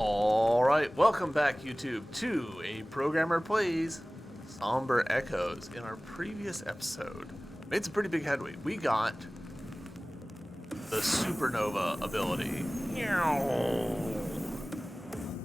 Alright, welcome back YouTube to A Programmer Plays Somber Echoes. In our previous episode, made some pretty big headway. We got the supernova ability.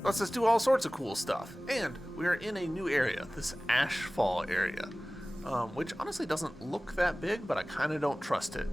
Lets us do all sorts of cool stuff. And we are in a new area, this Ashfall area, which honestly doesn't look that big, but I kind of don't trust it.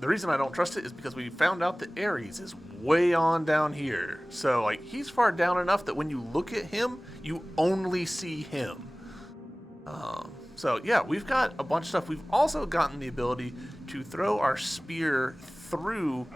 The reason I don't trust it is because we found out that Ares is way on down here. So, like, he's far down enough that when you look at him, you only see him. So, yeah, we've got a bunch of stuff. We've also gotten the ability to throw our spear through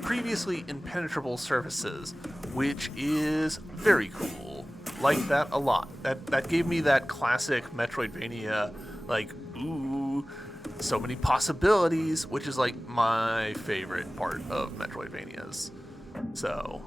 previously impenetrable surfaces, which is very cool. Like that a lot. That gave me that classic Metroidvania, like, ooh, so many possibilities, which is like my favorite part of Metroidvanias. So,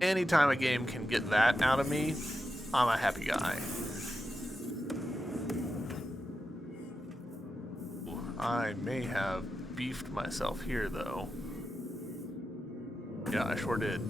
anytime a game can get that out of me, I'm a happy guy. Ooh, I may have beefed myself here, though. Yeah, I sure did.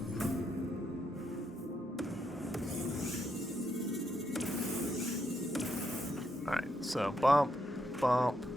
Alright, so bump, bump.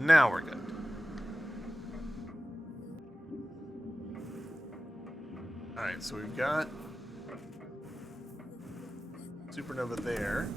Now we're good. Alright, so we've got supernova there.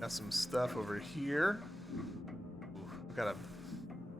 Got some stuff over here. Ooh, I've got a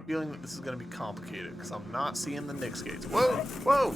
feeling that this is going to be complicated because I'm not seeing the Nyx gates. Whoa! Whoa!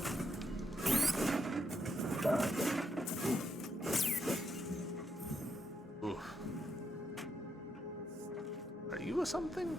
Are you a something?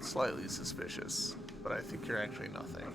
Slightly suspicious, but I think you're actually nothing.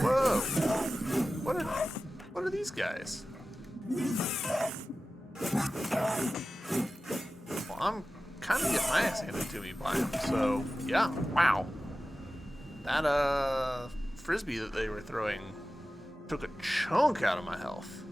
Whoa! What are these guys? Well, I'm kind of getting my ass handed to me by them, so yeah, wow. That frisbee that they were throwing took a chunk out of my health.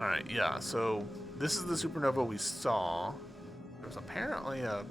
Alright, yeah, so this is the supernova we saw. There's apparently a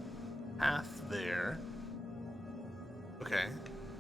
path there. Okay.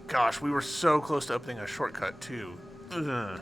Gosh, we were so close to opening a shortcut, too. Ugh.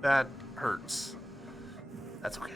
That hurts. That's okay.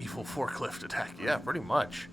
Evil forklift attack. Yeah, pretty much.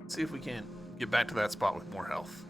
Let's see if we can get back to that spot with more health.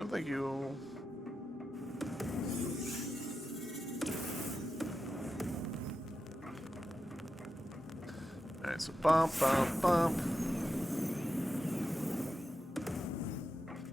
Oh, thank you. Alright, so bump, bump, bump.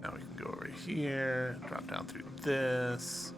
Now we can go over here, drop down through this,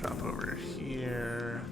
drop over here.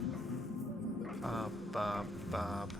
Bop, bop, bop.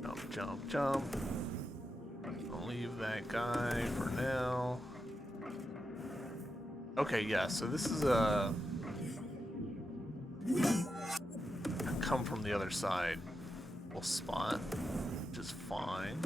Jump, jump, jump. I'll leave that guy for now. Okay, yeah, so this is a come from the other side. We'll spot, which is fine.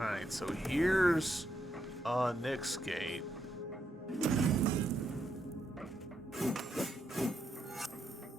Alright, so here's a Nyx gate.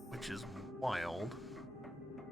Which is wild.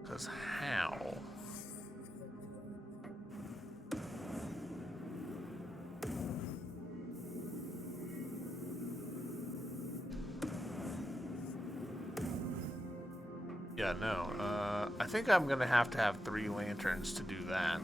Because how? Yeah, no. I think I'm going to have 3 lanterns to do that.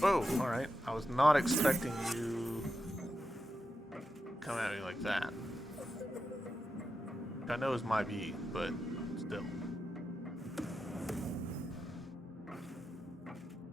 Whoa, alright. I was not expecting you to come at me like that. I know it's my B, but still.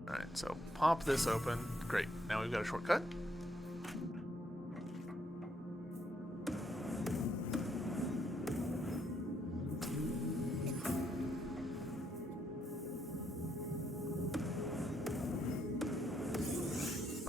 Alright, so pop this open. Great. Now we've got a shortcut.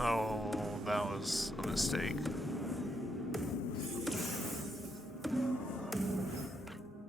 Oh, that was a mistake.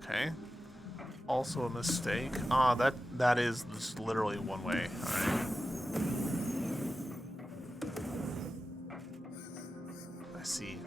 Okay. Also a mistake. Ah, that is just literally one way. Alright. I see.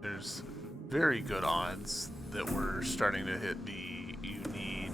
There's very good odds that we're starting to hit the you need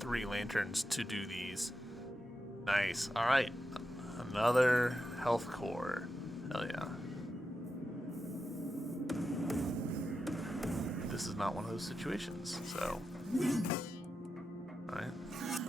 3 lanterns to do these. Nice. Alright. Another health core. Hell yeah. This is not one of those situations, so. Alright.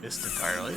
Missed entirely.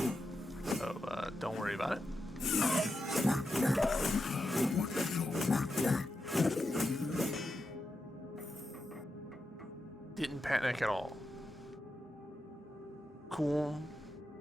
So don't worry about it. Didn't panic at all. Cool,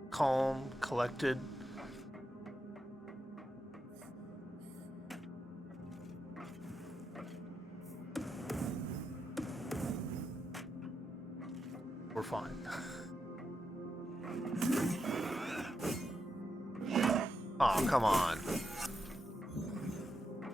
calm, collected. We're fine. Oh, come on.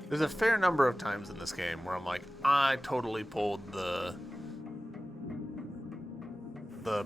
There's a fair number of times in this game where I'm like, I totally pulled the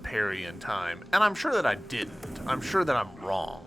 parry in time. And I'm sure that I didn't. I'm sure that I'm wrong.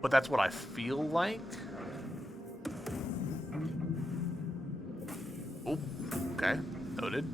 But that's what I feel like. Oh, okay. Noted.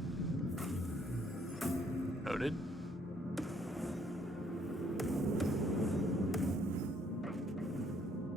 Noted.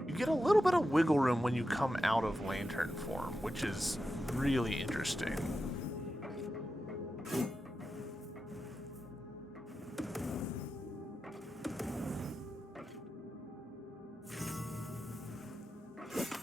You get a little bit of wiggle room when you come out of lantern form, which is really interesting.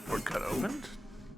Shortcut opened?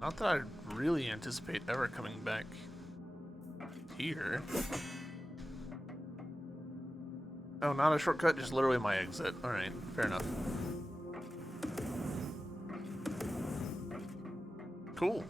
Not that I really anticipate ever coming back here. Oh, not a shortcut, just literally my exit. Alright, fair enough. Cool.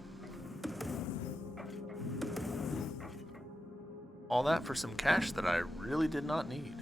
All that for some cash that I really did not need.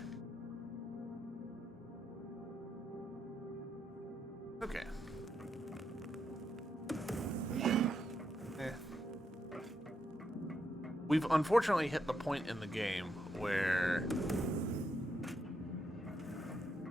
Okay. We've unfortunately hit the point in the game where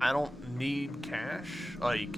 I don't need cash. Like,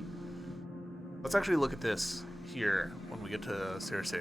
let's actually look at this here when we get to Circe.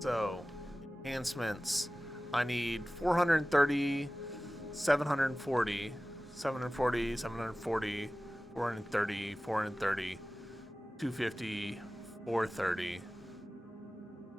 So, enhancements. I need 430, 740, 740, 740, 430, 430, 250, 430.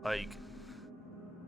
Like,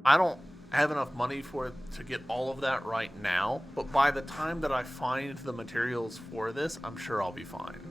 I don't have enough money for it to get all of that right now, but by the time that I find the materials for this, I'm sure I'll be fine.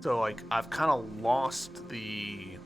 So, like, I've kind of lost the...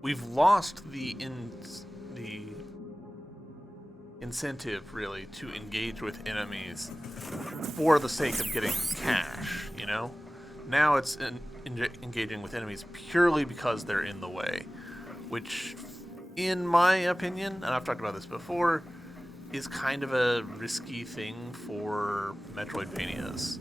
We've lost the incentive, really, to engage with enemies for the sake of getting cash, you know? Now it's engaging with enemies purely because they're in the way, which, in my opinion, and I've talked about this before, is kind of a risky thing for Metroidvanias.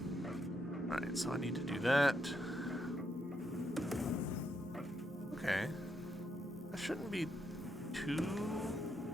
Alright, so I need to do that. Okay. That shouldn't be too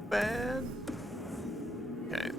bad. Okay.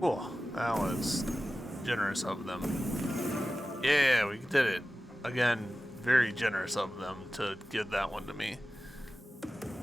Cool. That was generous of them. Yeah, we did it. Again, very generous of them to give that one to me.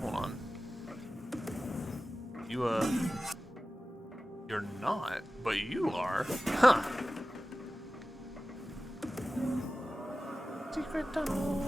Hold on. You're not, but you are. Huh. Secret tunnel.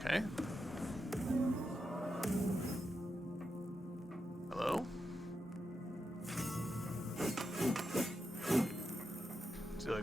Okay.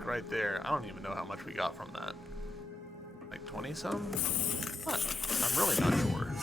right there. I don't even know how much we got from that. Like 20 some? What? I'm really not sure.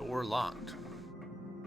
Door locked.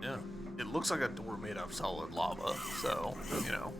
Yeah. It looks like a door made of solid lava, so, you know.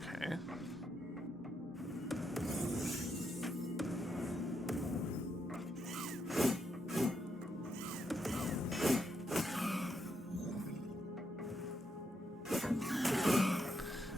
Okay.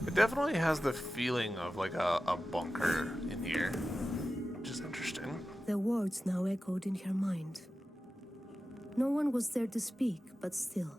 It definitely has the feeling of like a bunker in here, which is interesting. The words now echoed in her mind. No one was there to speak, but still,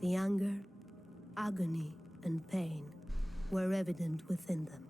the anger, agony, and pain were evident within them.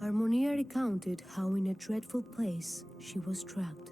Harmonia recounted how in a dreadful place she was dragged,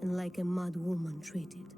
and like a mad woman treated.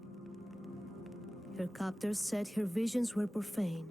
Her captors said her visions were profane,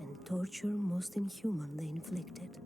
and torture most inhuman they inflicted.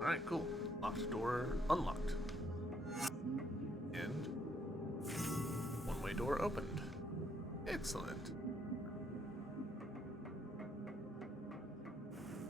Alright, cool. Locked door unlocked. And one-way door opened. Excellent.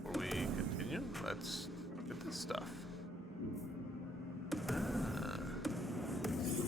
Before we continue, let's get this stuff.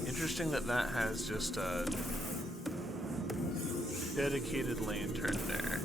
Interesting that that has just a dedicated lantern there.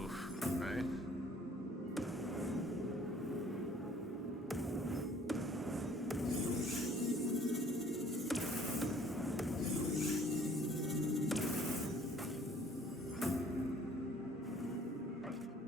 Oof, right?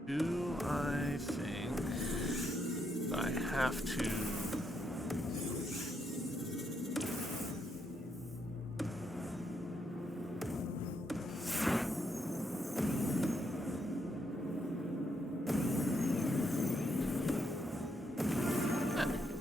Do I think I have to...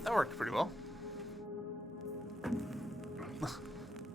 That worked pretty well.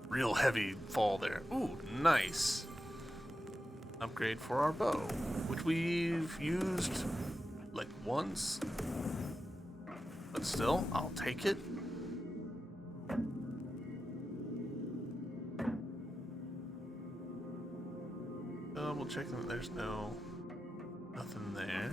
Real heavy fall there. Ooh, nice. Upgrade for our bow, which we've used like once, but still, I'll take it. Double checking that there's nothing there.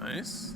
Nice.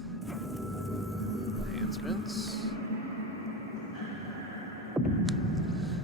Enhancements.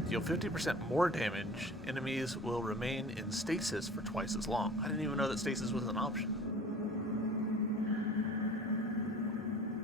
Deal 50% more damage. Enemies will remain in stasis for twice as long. I didn't even know that stasis was an option.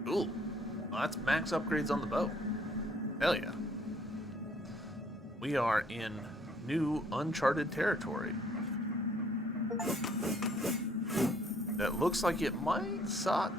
Cool. Well, that's max upgrades on the bow. Hell yeah. We are in new uncharted territory. That looks like it might suck.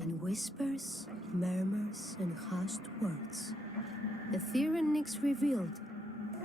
In whispers, murmurs, and hushed words, Ether and Nyx revealed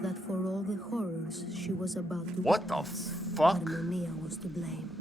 that for all the horrors she was about to What the witness, fuck? Harmonia was to blame.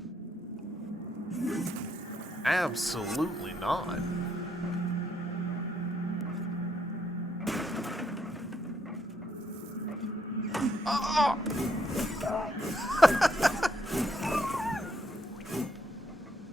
Absolutely not. Ah!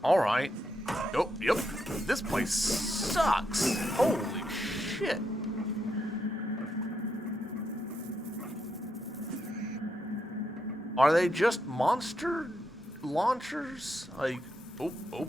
All right. Oh, yep. This place sucks. Holy shit. Are they just monster launchers? Like, oh, oh.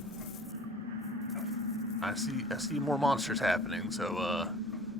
I see more monsters happening, so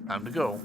time to go.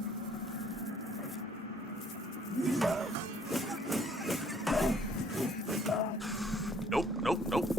Nope, nope, nope.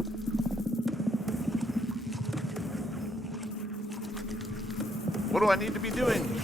What do I need to be doing?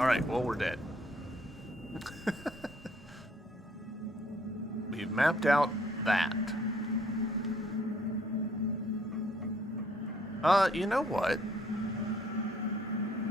Alright, well, we're dead. We've mapped out that. You know what?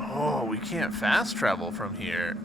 Oh, we can't fast travel from here.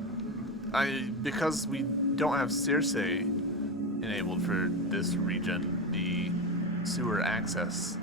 Because we don't have Circe enabled for this region, the sewer access.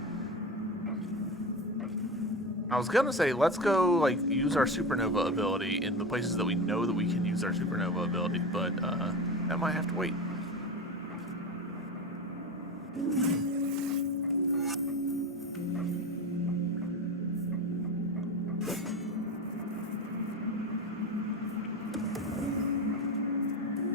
I was gonna say, let's go, like, use our supernova ability in the places that we know that we can use our supernova ability, but, that might have to wait.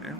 Okay.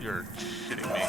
You're shitting me.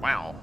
Wow.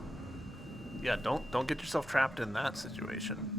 Yeah, don't get yourself trapped in that situation.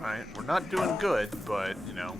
Alright, we're not doing good, but, you know.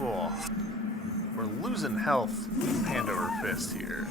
Oh, we're losing health hand over fist here.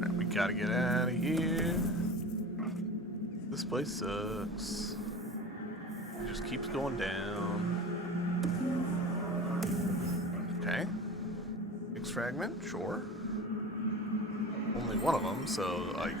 Alright, we gotta get out of here. This place sucks. It just keeps going down. Okay. X fragment, sure. Only one of them, so like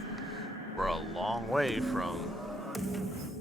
we're a long way from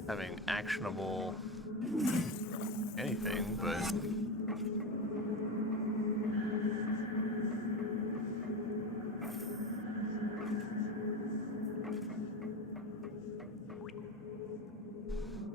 having actionable anything, but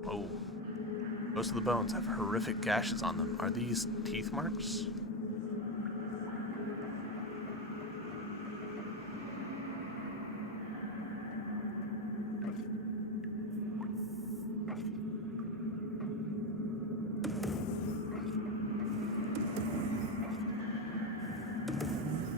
oh. Most of the bones have horrific gashes on them. Are these teeth marks?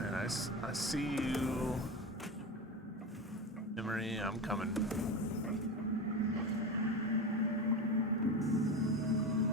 And I see you. Memory, I'm coming.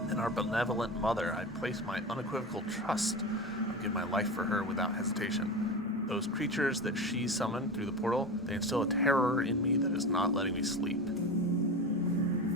In our benevolent mother, I place my unequivocal trust. I'll give my life for her without hesitation. those creatures that she summoned through the portal, they instill a terror in me that is not letting me sleep.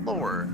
Lower.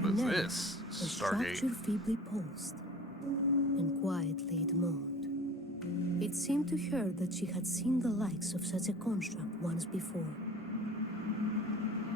What's this? The Stargate. structure feebly pulsed, and quietly it moaned. It seemed to her that she had seen the likes of such a construct once before.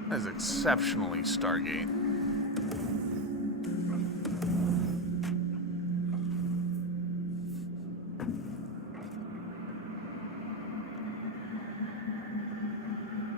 That is exceptionally Stargate.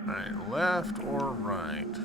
Alright, left or right?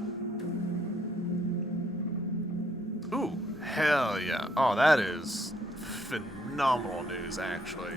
Ooh, hell yeah. Oh, that is phenomenal news, actually,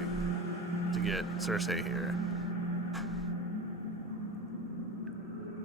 to get Cersei here.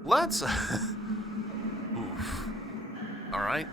Let's... Oof. Alright.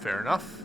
Fair enough.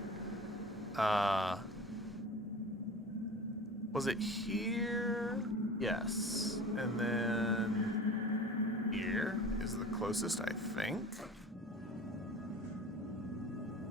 Was it here? Yes. And then... here is the closest, I think.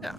Yeah.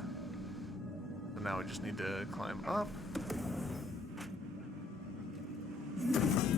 So now we just need to climb up.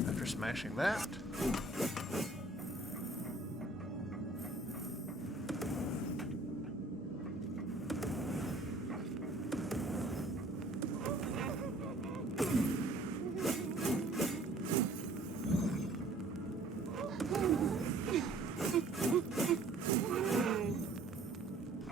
After smashing that.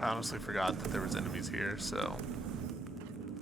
I honestly forgot that there was enemies here, so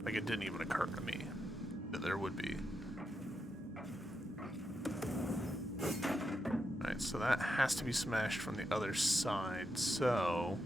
like it didn't even occur to me that there would be. Alright, so that has to be smashed from the other side, so...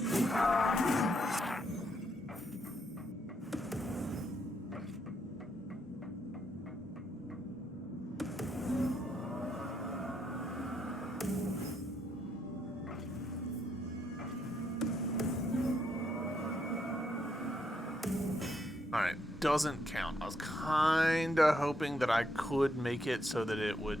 Alright, doesn't count. I was kinda hoping that I could make it so that it would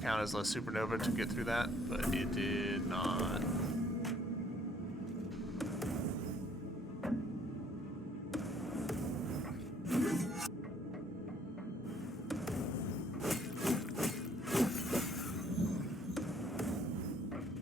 count as a supernova to get through that, but it did not.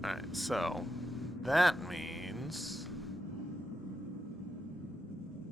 Alright, so that means...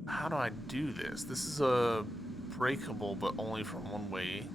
how do I do this? This is a breakable, but only from one way.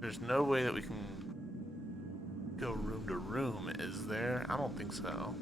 There's no way that we can go room to room, is there? I don't think so.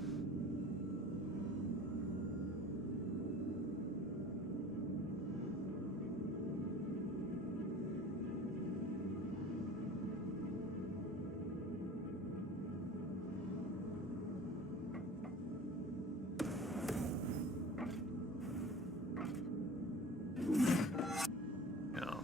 No.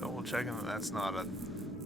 Double checking that that's not a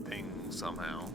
thing somehow.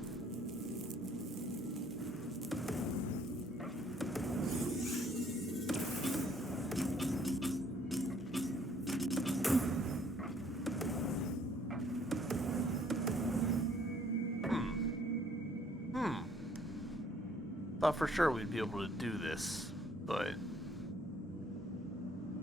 Thought for sure we'd be able to do this, but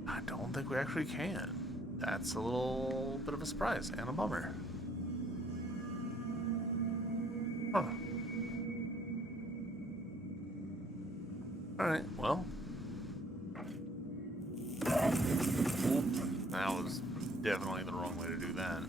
I don't think we actually can. That's a little bit of a surprise and a bummer. Huh. Alright, well. Oop, that was definitely the wrong way to do that.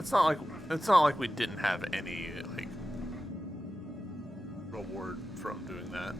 it's not like we didn't have any like reward from doing that.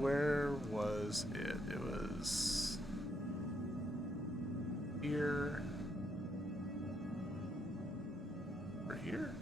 Where was it? It was here. Or here?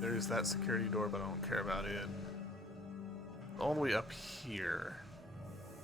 There's that security door, but I don't care about it. All the way up here.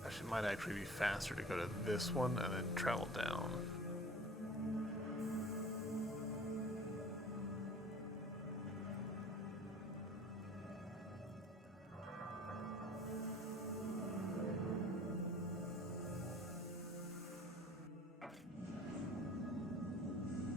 Actually, it might actually be faster to go to this one and then travel down.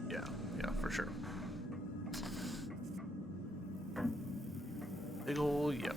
Yeah, for sure. Big ol' yep.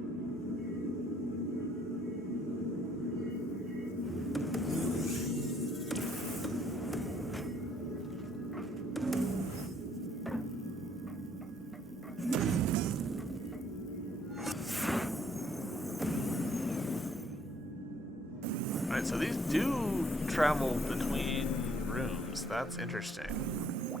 Alright, so these do travel between rooms. That's interesting.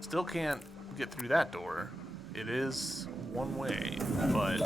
Still can't get through that door. It is one way, but...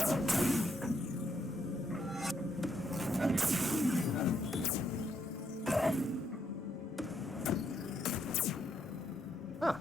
Huh.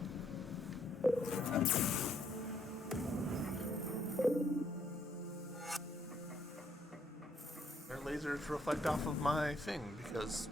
Their lasers reflect off of my thing because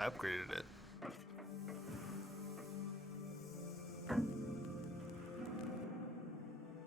I upgraded it.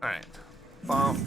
Alright. Bump.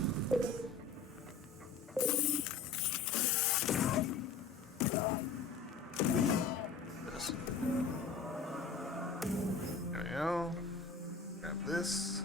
This. There we go. Grab this.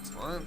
Excellent.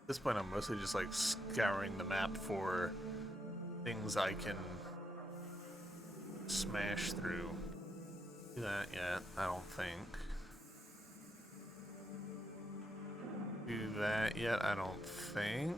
At this point, I'm mostly just like scouring the map for things I can smash through. Do that yet? I don't think. Do that yet? I don't think.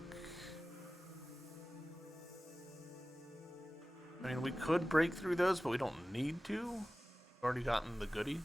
I mean, we could break through those, but we don't need to. We've already gotten the goodie.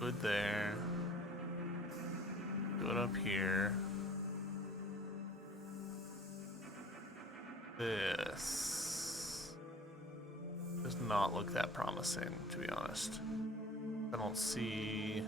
Good there. Do it up here. This does not look that promising, to be honest. I don't see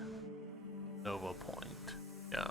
Nova Point. Yeah.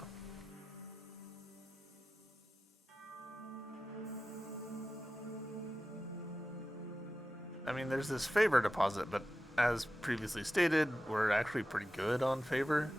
I mean, there's this favor deposit, but as previously stated, we're actually pretty good on favor.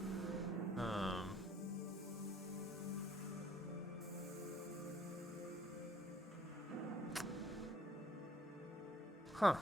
Huh.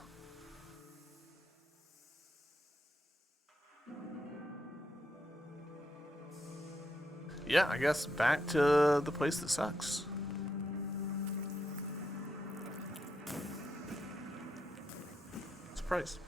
Yeah, I guess back to the place that sucks. What's the price?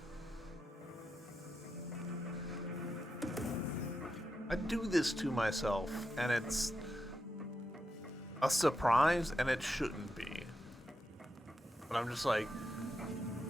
I do this to myself, and it's a surprise, and it shouldn't be. But I'm just like,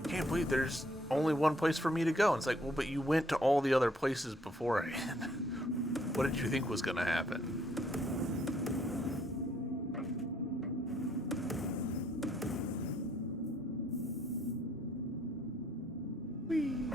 can't believe there's only one place for me to go. And it's like, well, but you went to all the other places beforehand. What did you think was gonna happen? Whee!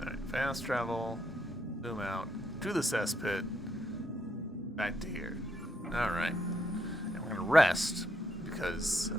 Alright, fast travel, zoom out, to the cesspit, back to here. Alright. And we're gonna rest, because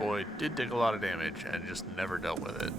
boy did take a lot of damage and just never dealt with it.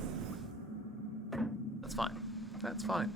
That's fine. That's fine.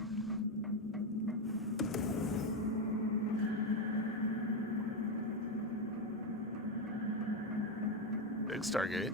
Big Stargate.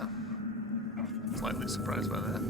Oh. Slightly surprised by that.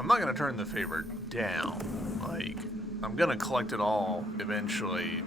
I'm not gonna turn the favor down. Like, I'm gonna collect it all eventually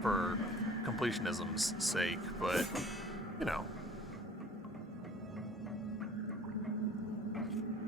for completionism's sake, but, you know.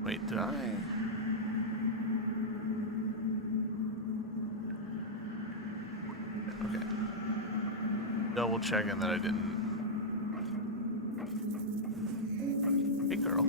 Wait, did I? Okay. Double checking that I didn't. Hey, girl.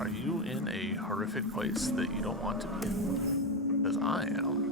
Are you in a horrific place that you don't want to be in? Because I am.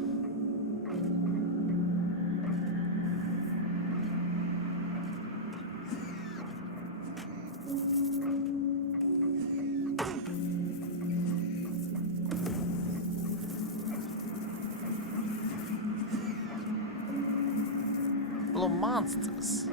Little monsters.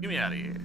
Get me out of here.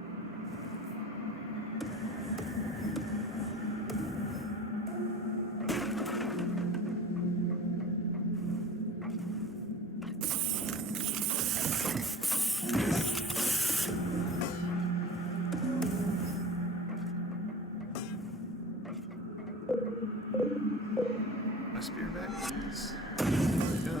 My spear back, please. There we go.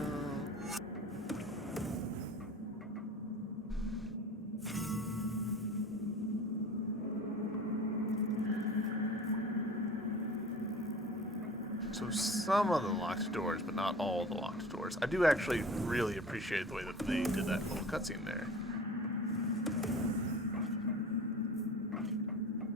So some of the locked doors, but not all the locked doors. I do actually really appreciate the way that they did that little cutscene there.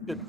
Good.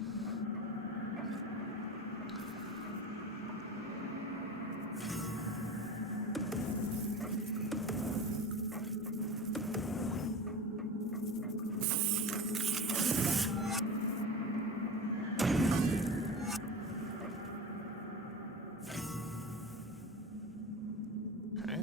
Okay.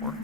More.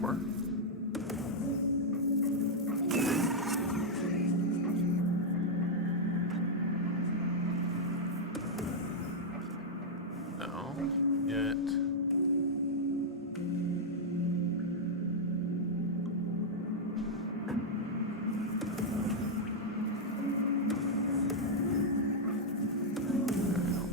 More. No. Yet.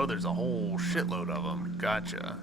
Oh, there's a whole shitload of them. Gotcha.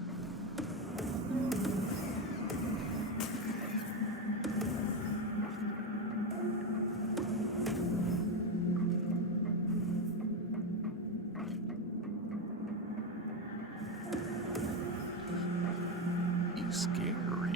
Scary.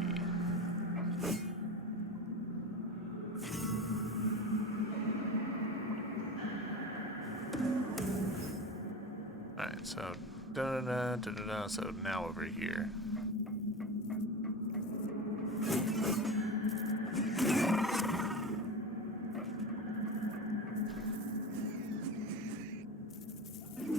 Alright, so da-da-da, so now over here.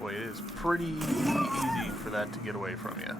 Boy, it is pretty easy for that to get away from you.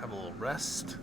Have a little rest.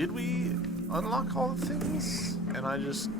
did we unlock all the things? And I just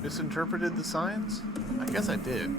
misinterpreted the signs? I guess I did.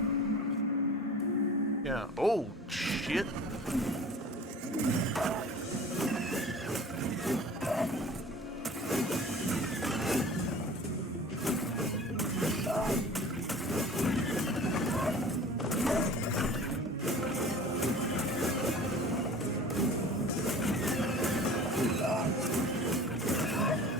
Yeah. Oh, shit.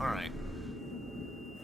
Alright.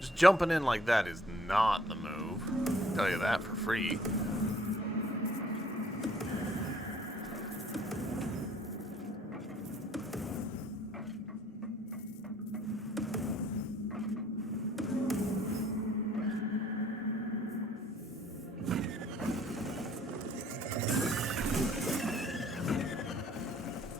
Just jumping in like that is not the move. I'll tell you that for free.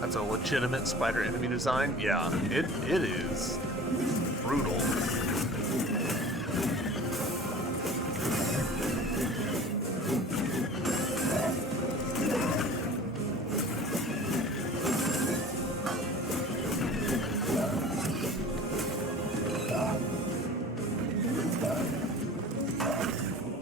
That's a legitimate spider enemy design? Yeah, it is brutal.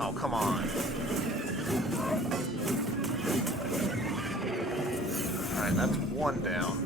Oh, come on. Alright, that's one down.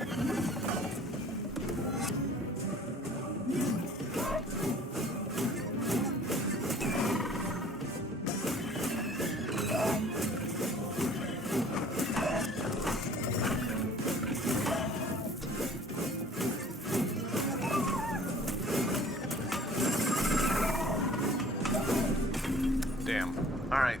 Damn. Alright.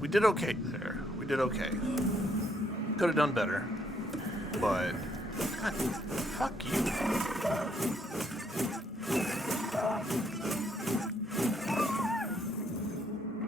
We did okay there. We did okay. Could have done better. But... God, fuck you.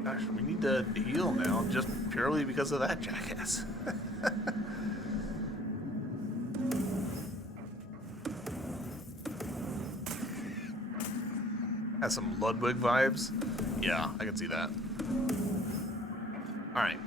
Gosh, we need to heal now just purely because of that jackass. Has some Ludwig vibes. Yeah, I can see that. Alright.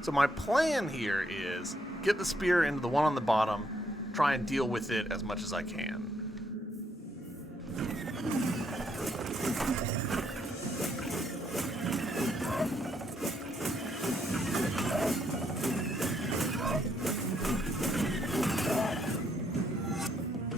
So my plan here is get the spear into the one on the bottom, try and deal with it as much as I can.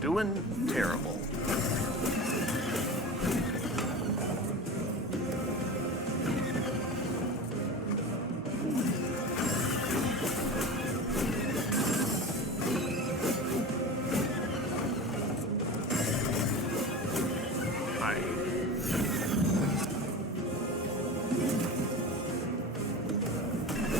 Doing terrible.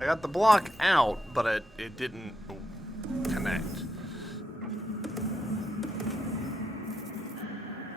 I got the block out, but it didn't connect.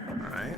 Alright.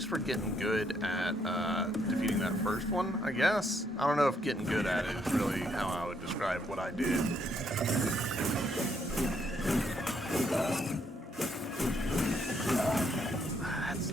least we're getting good at defeating that first one, I guess. I don't know if getting good at it is really how I would describe what I did.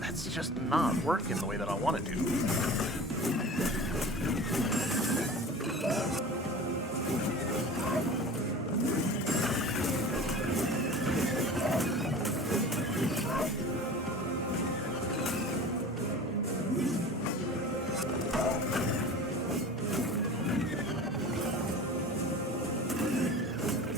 That's just not working the way that I want it to.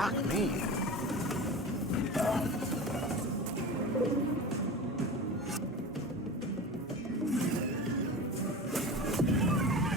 Fuck me.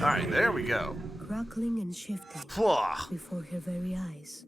Alright, there we go. Crackling and shifting Pwah. before her very eyes.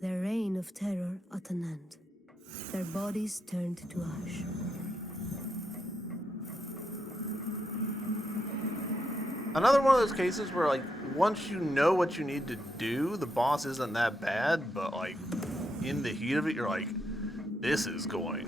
Their reign of terror at an end. Their bodies turned to ash. Another one of those cases where, like, once you know what you need to do, the boss isn't that bad, but, like, in the heat of it, you're like, this is going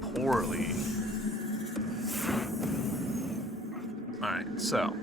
poorly. Alright, so.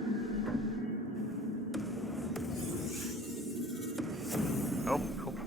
Oh, nope.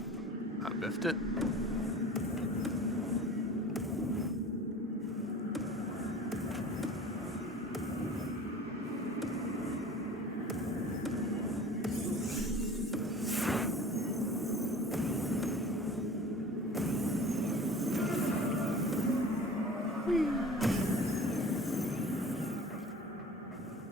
I biffed it.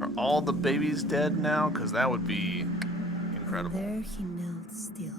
Are all the babies dead now? Because that would be incredible. There he knelt still,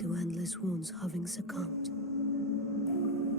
to endless wounds having succumbed.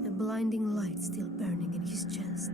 A blinding light still burning in his chest.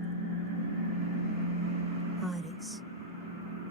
Ares,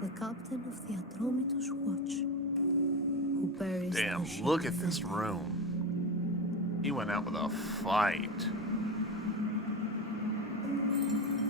the captain of the Atromitos Watch, who perished. Damn, look at this room. He went out with a fight.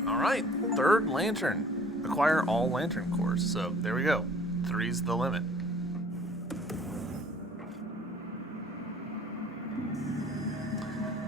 Alright, third lantern. Acquire all lantern cores. So there we go. 3's the limit.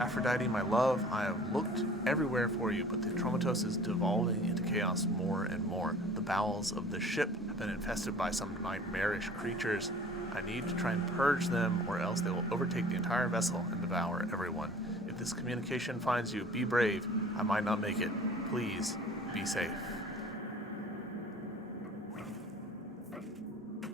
Aphrodite, my love, I have looked everywhere for you, but the Atromitos is devolving into chaos more and more. The bowels of the ship have been infested by some nightmarish creatures. I need to try and purge them, or else they will overtake the entire vessel and devour everyone. If this communication finds you, be brave. I might not make it. Please, be safe.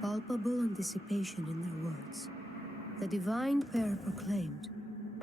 Palpable anticipation in their words. The divine pair proclaimed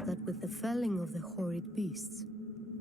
that with the felling of the horrid beasts,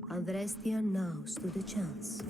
Adrestia now stood a chance.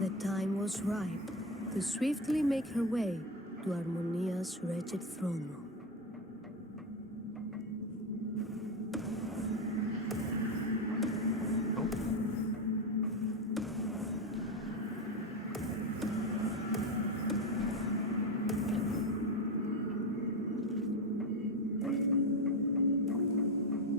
The time was ripe to swiftly make her way to Harmonia's wretched throne room.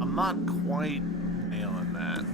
I'm not quite nailing that.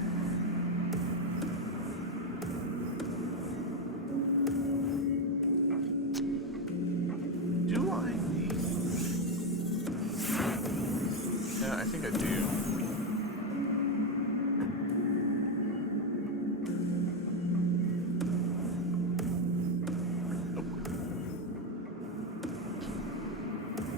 Yeah, I think I do.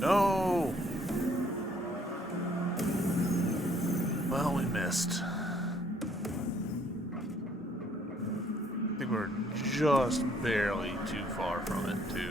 No! Well, we missed. I think we're just barely too far from it, too.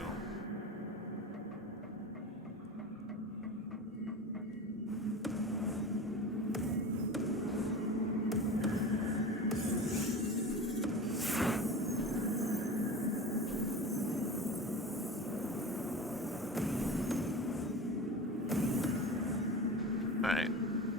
Alright.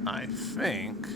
I think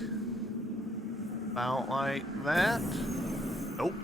about like that. Nope.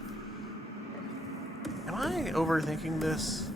Am I overthinking this?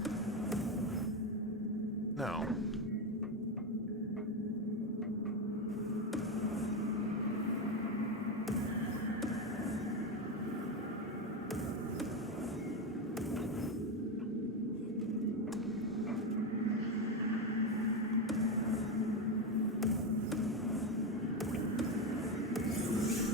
No.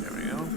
There we go.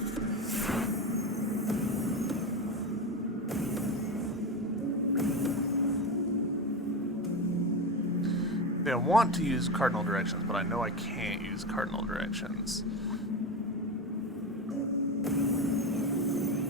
I want to use cardinal directions, but I know I can't use cardinal directions.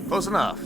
Close enough.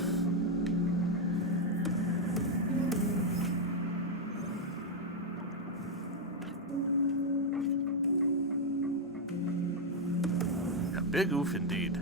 A big oof indeed.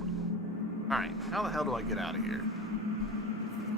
Alright, how the hell do I get out of here?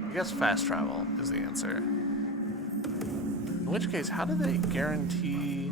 I guess fast travel is the answer. In which case, how do they guarantee...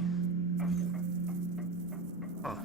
Huh.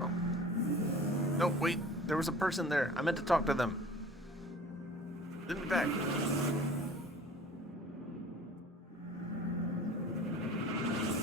Oh. No, wait. There was a person there. I meant to talk to them. Send me back.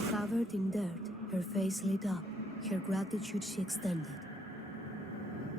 Covered in dirt, her face lit up, her gratitude she extended.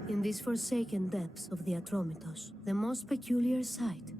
In these forsaken depths of the Atromitos, the most peculiar sight,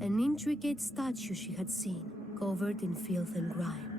an intricate statue she had seen, covered in filth and grime.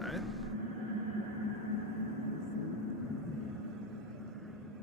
Alright.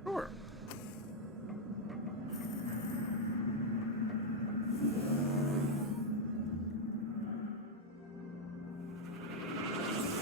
Sure.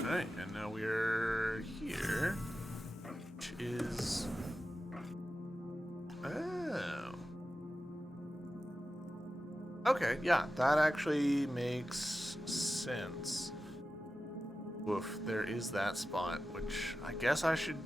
Alright, and now we're here, which is... Oh. Okay, yeah, that actually makes sense. Woof, there is that spot, which I guess I should...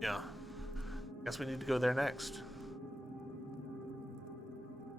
Yeah. Guess we need to go there next.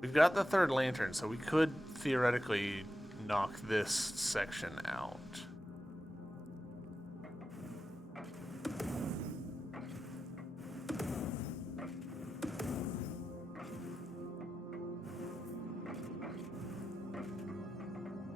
We've got the third lantern, so we could theoretically knock this section out.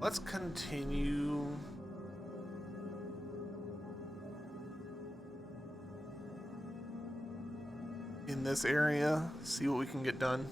Let's continue. In this area, see what we can get done.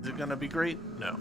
Is it gonna be great? No.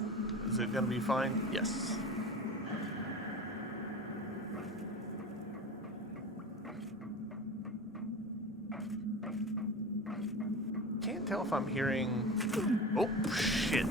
Is it gonna be fine? Yes. Can't tell if I'm hearing... Oh, shit.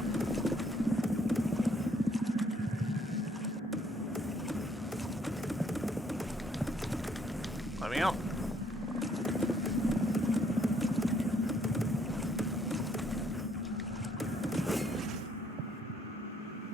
Let me out.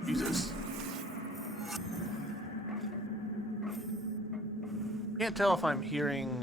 Jesus. Can't tell if I'm hearing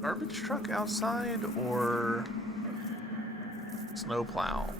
garbage truck outside or snowplow.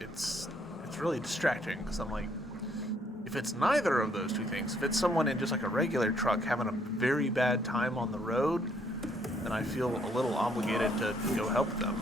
It's really distracting because I'm like, if it's neither of those two things, if it's someone in just like a regular truck having a very bad time on the road, then I feel a little obligated to go help them.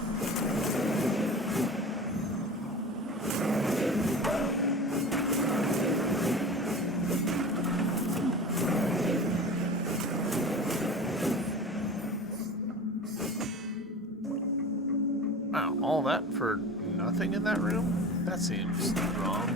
Wow, all that for nothing in that room? That seems wrong.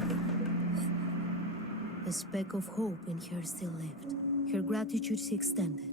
A speck of hope in her still lived. Her gratitude she extended.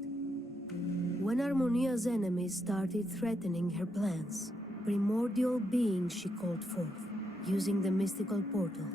When Harmonia's enemies started threatening her plans, primordial beings she called forth, using the mystical portal.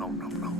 Oh, no, no.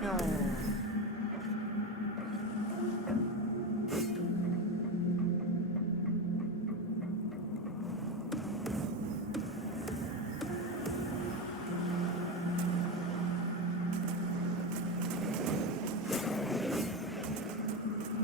No.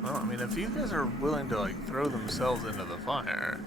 Well, I mean, if you guys are willing to, like, throw themselves into the fire,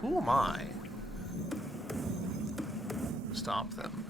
who am I? Stop them.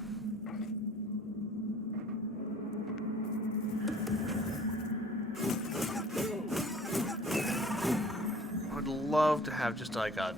I would love to have just, like, a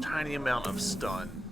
tiny amount of stun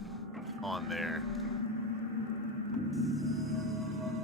on there.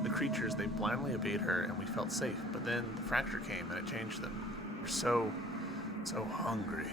The creatures, they blindly obeyed her, and we felt safe, but then the fracture came, and it changed them. They're so hungry.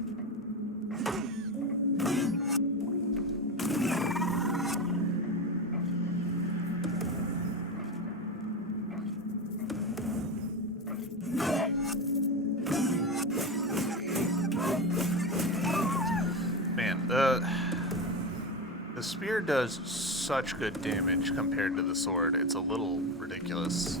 Man, the spear does such good damage compared to the sword. It's a little ridiculous.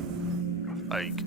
Like,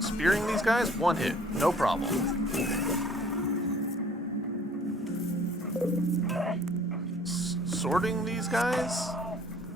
spearing these guys, one hit, no problem. Sorting these guys,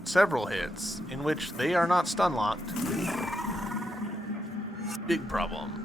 several hits, in which they are not stun locked. Big problem.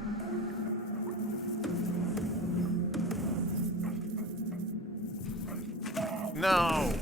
No!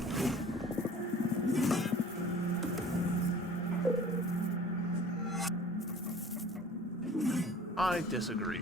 I disagree.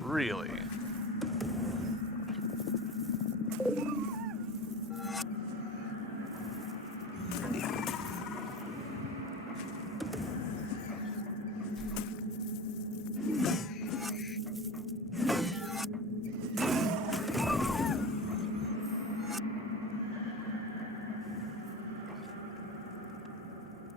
Really?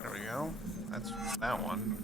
There we go. That's that one.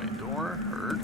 Main door, heard.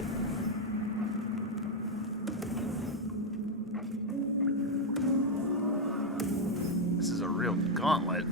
This is a real gauntlet.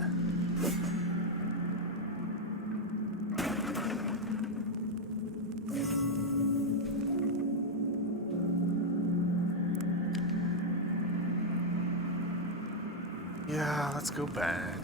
Yeah, let's go back.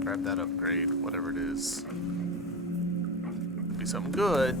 Grab that upgrade, whatever it is. Could be something good.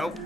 Nope.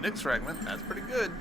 Nyx fragment, that's pretty good.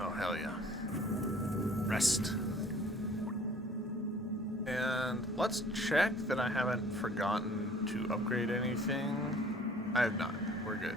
Oh, hell yeah. Rest. And let's check that I haven't forgotten to upgrade anything. I have not. We're good.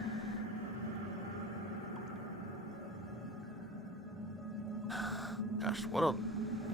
Gosh, what a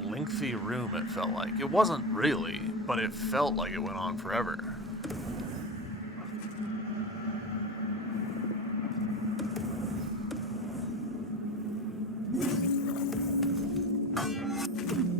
lengthy room it felt like. It wasn't really, but it felt like it went on forever.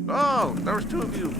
Oh, there was two of you.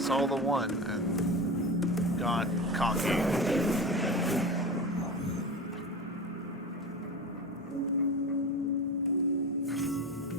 Saw the one and got cocky.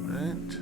Right.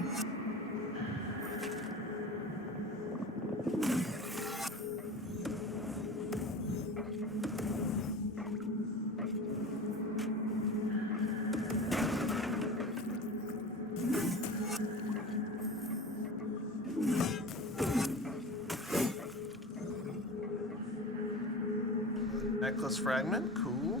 Necklace fragment, cool.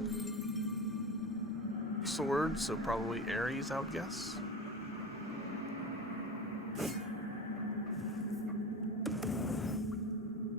Sword, so probably Ares, I would guess.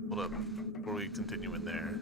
Hold up, before we continue in there.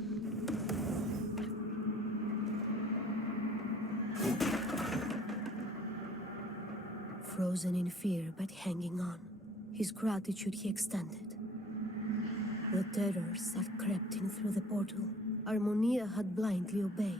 Frozen in fear but hanging on, his gratitude he extended. The terrors that crept in through the portal, Harmonia had blindly obeyed.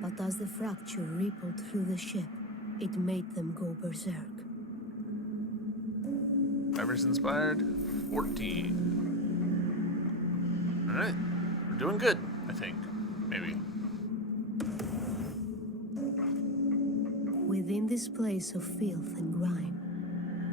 But as the fracture rippled through the ship, it made them go berserk. Drivers inspired, 14. Alright, we're doing good, I think. Maybe. Within this place of filth and grime,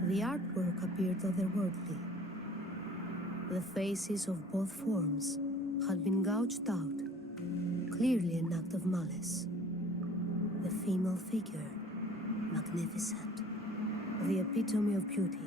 the artwork appeared otherworldly. The faces of both forms had been gouged out, clearly an act of malice. The female figure, magnificent, the epitome of beauty.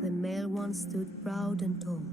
The male one stood proud and tall,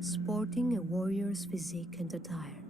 sporting a warrior's physique and attire.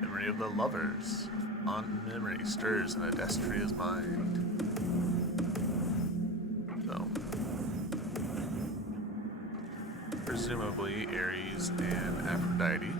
Memory of the lovers. Fond memory stirs in Adestria's mind. So, presumably Ares and Aphrodite.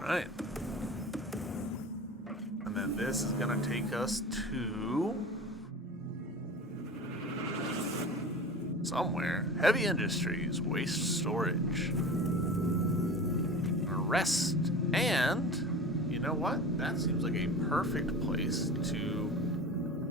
Alright. And then this is gonna take us to somewhere. Heavy industries, waste storage. Rest. And you know what? That seems like a perfect place to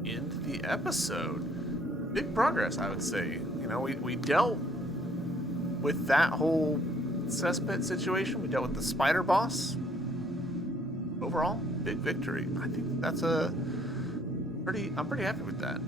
end the episode. Big progress, I would say. You know, we dealt with that whole cesspit situation. We dealt with the spider boss. Overall, big victory. I think that's I'm pretty happy with that.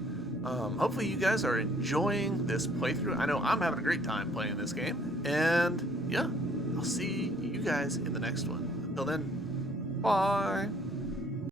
Hopefully you guys are enjoying this playthrough. I know I'm having a great time playing this game. And yeah, I'll see you guys in the next one. Until then, Bye.